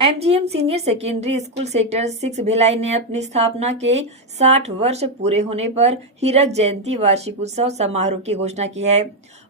MGM senior secondary school sector 6 भिलाई ने अपनी स्थापना के 60 वर्ष पूरे होने पर हीरक जयंती वार्षिक उत्सव समारोह की घोषणा की है।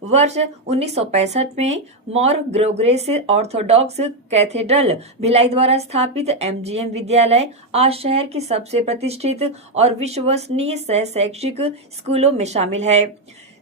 वर्ष 1965 में मॉर ग्रेगोरियस ऑर्थोडॉक्स कैथेड्रल भिलाई द्वारा स्थापित एमजीएम विद्यालय आज शहर के सबसे प्रतिष्ठित और विश्वसनीय सह शैक्षिक स्कूलों में शामिल है।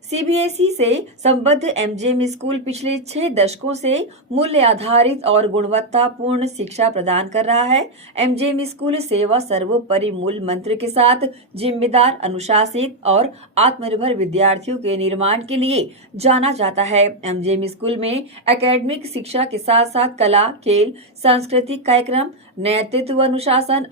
सीबीएसई से संबद्ध एमजीएम स्कूल पिछले 6 दशकों से मूल्य आधारित और गुणवत्तापूर्ण शिक्षा प्रदान कर रहा है। एमजीएम स्कूल सेवा सर्वोपरि मूल मंत्र के साथ जिम्मेदार, अनुशासित और आत्मनिर्भर विद्यार्थियों के निर्माण के लिए जाना जाता है। एमजीएम स्कूल में एकेडमिक शिक्षा के साथ साथ कला, खेल, सांस्कृतिक कार्यक्रम, नेतृत्व, अनुशासन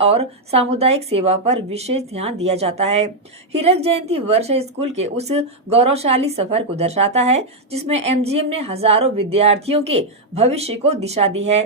और सामुदायिक सेवा पर विशेष ध्यान दिया जाता है। हीरक जयंती वर्ष स्कूल के उस गौरवशाली सफर को दर्शाता है जिसमें एमजीएम ने हजारों विद्यार्थियों के भविष्य को दिशा दी है।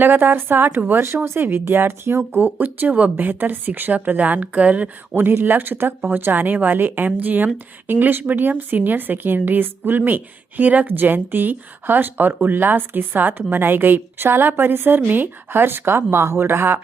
लगातार 60 वर्षों से विद्यार्थियों को उच्च व बेहतर शिक्षा प्रदान कर उन्हें लक्ष्य तक पहुंचाने वाले MGM English medium senior secondary school में हीरक जयंती हर्ष और उल्लास के साथ मनाई गई। शाला परिसर में हर्ष का माहौल रहा।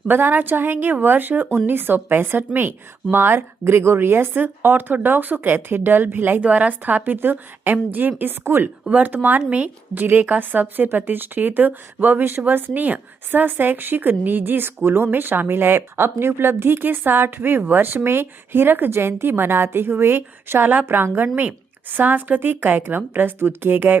बताना चाहेंगे, वर्ष 1965 में मार ग्रेगोरियस ऑर्थोडॉक्स कैथेड्रल भिलाई द्वारा स्थापित एमजीएम स्कूल वर्तमान में जिले का सबसे प्रतिष्ठित व विश्वसनीय सहशैक्षिक निजी स्कूलों में शामिल है। अपनी उपलब्धि के 60वें वर्ष में हीरक जयंती मनाते हुए शाला प्रांगण में सांस्कृतिक कार्यक्रम प्रस्तुत किए गए।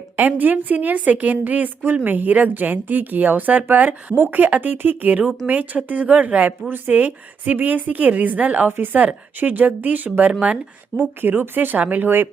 एमजीएम सीनियर सेकेंडरी स्कूल में हीरक जयंती के अवसर पर मुख्य अतिथि के रूप में छत्तीसगढ़ रायपुर से सीबीएसई के रीजनल ऑफिसर श्री जगदीश बर्मन मुख्य रूप से शामिल हुए।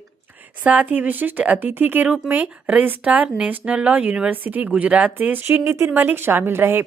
साथ ही विशिष्ट अतिथि के रूप में registrar national law university Gujarat से श्री नितिन मलिक शामिल रहे।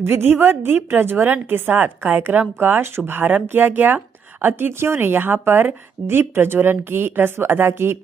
विधिवत दीप प्रज्वलन के साथ कार्यक्रम का शुभारंभ किया गया। अतिथियों ने यहां पर दीप प्रज्वलन की रस्म अदा की।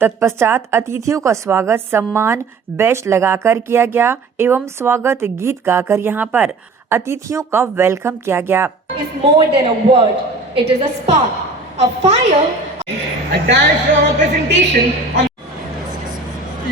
तत्पश्चात अतिथियों का स्वागत सम्मान बैच लगाकर किया गया एवं स्वागत गीत गाकर यहां पर अतिथियों का वेलकम किया गया। It's more than a word. It is a spark, a fire, a dash of a presentation on.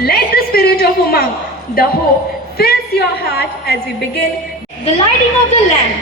Let the spirit of umang, the hope, fills your heart as we begin the lighting of the lamp.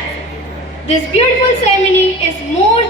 This beautiful ceremony is more.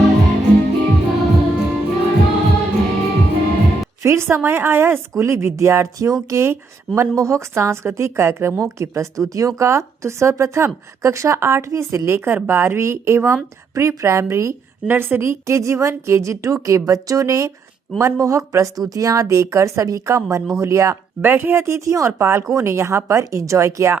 फिर समय आया स्कूली विद्यार्थियों के मनमोहक सांस्कृतिक कार्यक्रमों की प्रस्तुतियों का। तो सर्वप्रथम कक्षा 8वीं से लेकर 12वीं एवं pre primary, nursery, KG1, KG2 के बच्चों ने मनमोहक प्रस्तुतियां देकर सभी का मन मोह लिया। बैठे अतिथियों और पालकों ने यहां पर एंजॉय किया।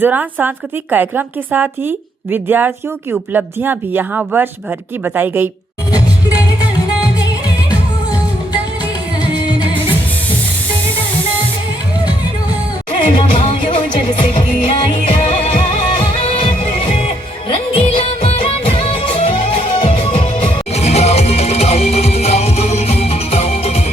इस दौरान सांस्कृतिक कार्यक्रम के साथ ही विद्यार्थियों की उपलब्धियां भी यहां वर्ष भर की बताई गई।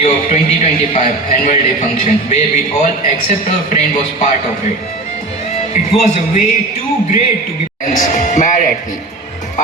Video of 2025 annual day function where we all except our friend was part of it. It was a way too great to be friends mad at me.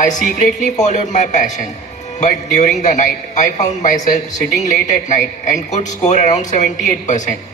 I secretly followed my passion, but during the night I found myself sitting late at night and could score around 78%.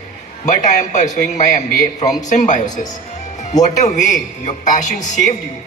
But I am pursuing my MBA from Symbiosis. What a way your passion saved you.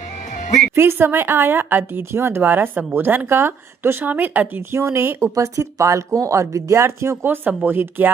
फिर समय आया अतिथियों द्वारा संबोधन का, तो शामिल अतिथियों ने उपस्थित पालकों और विद्यार्थियों को संबोधित किया।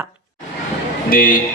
The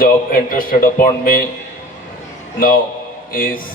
job entrusted upon me now is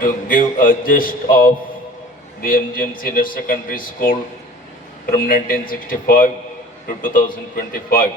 to give a gist of the MGM Senior Secondary School from 1965 to 2025.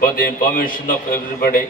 For the information of everybody,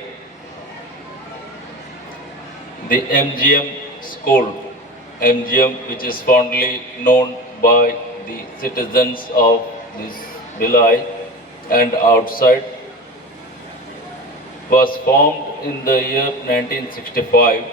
the MGM school, MGM, which is fondly known by the citizens of this Bhilai and outside, was formed in the year 1965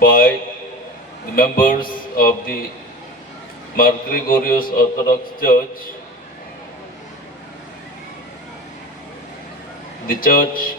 by the members of the Mar Gregorios Orthodox Church. The church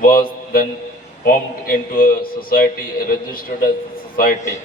was then formed into a society, registered as a society,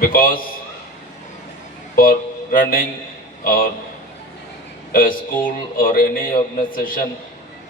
because for running or a school or any organization,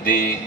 the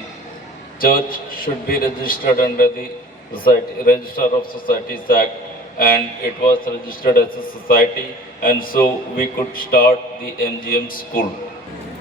church should be registered under the Society, Register of Societies Act, and it was registered as a society, and so we could start the MGM school.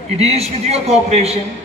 It is with your cooperation,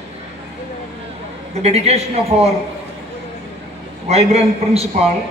the dedication of our vibrant principal,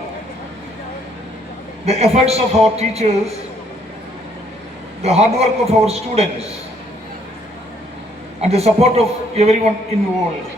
the efforts of our teachers, the hard work of our students, and the support of everyone involved,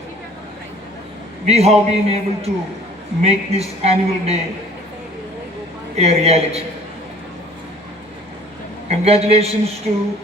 we have been able to make this annual day a reality. Congratulations to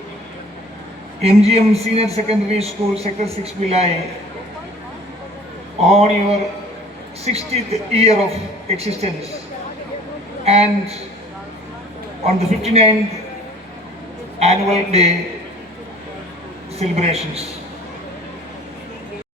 MGM Senior Secondary School, Sector 6 Bhilai, on your 60th year of existence and on the 59th annual day celebrations.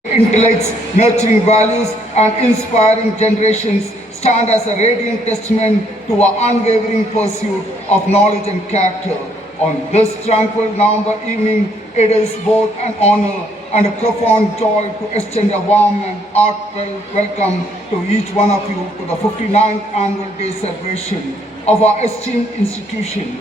Intellects, nurturing values and inspiring generations stand as a radiant testament to our unwavering pursuit of knowledge and character. On this tranquil November evening, it is both an honor and a profound joy to extend a warm and heartfelt welcome to each one of you to the 59th annual day celebration of our esteemed institution.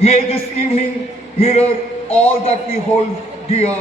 May this evening mirror all that we hold dear: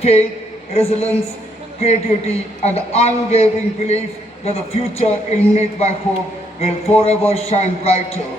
faith, resilience, creativity, and the unwavering belief that the future illuminated by hope will forever shine brighter.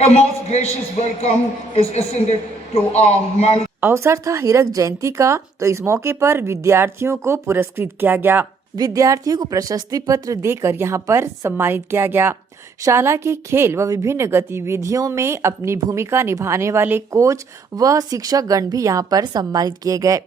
A most gracious welcome is extended to our humanity. अवसर था हीरक जयंती का, तो इस मौके पर विद्यार्थियों को पुरस्कृत किया गया। विद्यार्थियों को प्रशस्ति पत्र देकर यहां पर सम्मानित किया गया। शाला के खेल व विभिन्न गतिविधियों में अपनी भूमिका निभाने वाले कोच व शिक्षक गण भी यहां पर सम्मानित किए गए।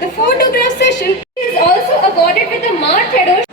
The photograph session is also awarded with the Mar Theodore.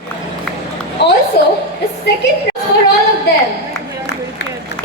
Also, the second prize for all of them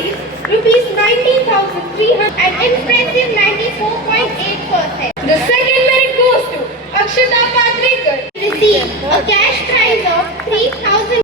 is rupees 19,300 and impressive 94.8%. The second merit goes to Akshata Padrekar. Received a cash prize of 3,000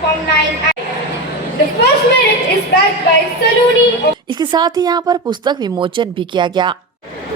from 9. The first merit is backed by Saloni of. इसके साथ ही यहाँ पर पुस्तक विमोचन भी किया गया।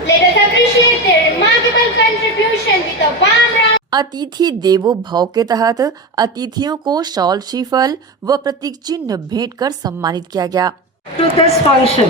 Let us appreciate their remarkable contribution with a warm round. अतिथि देवो भव के तहत अतिथियों को शॉल, श्रीफल व प्रतीक चिन्ह भेंट कर सम्मानित किया गया। To this function,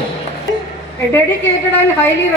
a dedicated and highly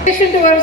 to our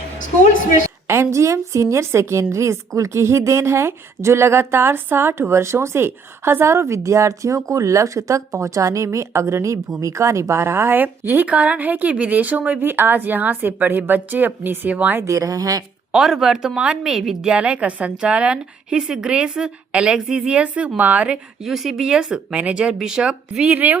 school's mission. MGM senior secondary school की ही देन है जो लगातार 60 वर्षों से हजारों विद्यार्थियों को लक्ष्य तक पहुंचाने में अग्रणी भूमिका निभा रहा है। यही कारण है कि विदेशों में भी आज यहां से पढ़े बच्चे अपनी सेवाएं दे रहे हैं और वर्तमान में विद्यालय का संचालन हिस grace Alexios Mar UCBS manager bishop V rev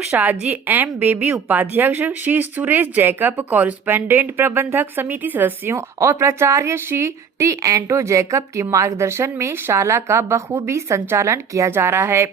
Shahji M Baby उपाध्यक्ष श्री सुरेश जैकब कॉरेस्पेंडेंट प्रबंधक समिति सदस्यों और प्राचार्य श्री टी एंटो जैकब के मार्गदर्शन में शाला का बखूबी संचालन किया जा रहा है।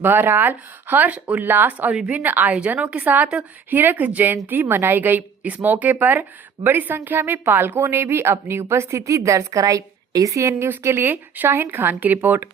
बहरहाल हर्ष उल्लास और विभिन्न आयोजनों के साथ हीरक जयंती मनाई गई। इस मौके पर बड़ी संख्या में पालकों ने भी अपनी उपस्थिति दर्ज कराई। एसीएन न्यूज के लिए शाहीन खान की रिपोर्ट।